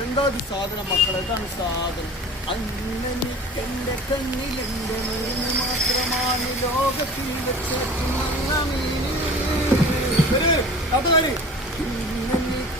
എന്താ സാധനം മക്കളെ? എന്താണ് സാധനം? അങ്ങനെ എന്റെ കണ്ണിലെന്റെ മീന് മാത്രമാണ് ലോകത്തിൽ വെച്ചേക്കുന്ന മീന്.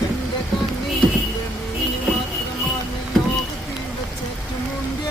എന്റെ കണ്ണിലെന്റെ മീന് മാത്രമാണ് ലോകത്തിൽ വെച്ചേക്കുന്ന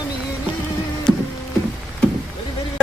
മീന്.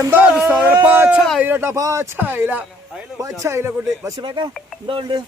എന്താ സാധനം? പാച്ചായിരട്ടാ, പാച്ചായില കുട്ടി ഭക്ഷണക്ക എന്താ ഉണ്ട്?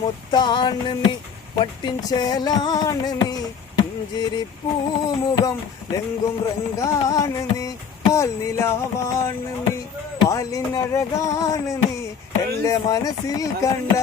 മുത്താണ് നീ, പട്ടിൻചേലാണ് നീ, പുഞ്ചിരിപ്പൂമുഖം രംഗും റങ്കാണ് നീ, പാൽനിലാവാണ് നീ, പാലിനഴകാണ് നീ, എന്റെ മനസ്സിൽ കണ്ട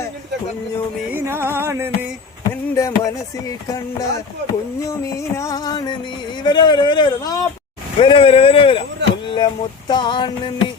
കുഞ്ഞുമീനാണ് നീ, എന്റെ മനസ്സിൽ കണ്ട കുഞ്ഞുമീനാണ് നീ. മുത്താണ് നീ,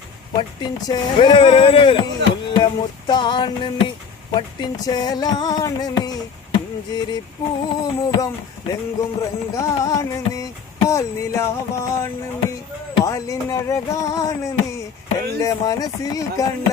മുത്താണ് നീ, പട്ടിൻചേലാണ് നീ, പുഞ്ചിരിപ്പൂമുഖം രംഗും റങ്കാണ് നീ, പാൽനിലാവാണ് നീ, പാലിനഴകാണ് നീ, എന്റെ മനസ്സിൽ കണ്ട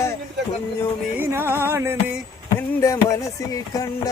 കുഞ്ഞുമീനാണ് നീ, എന്റെ മനസ്സിൽ കണ്ട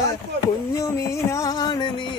കുഞ്ഞുമീനാണ് നീ.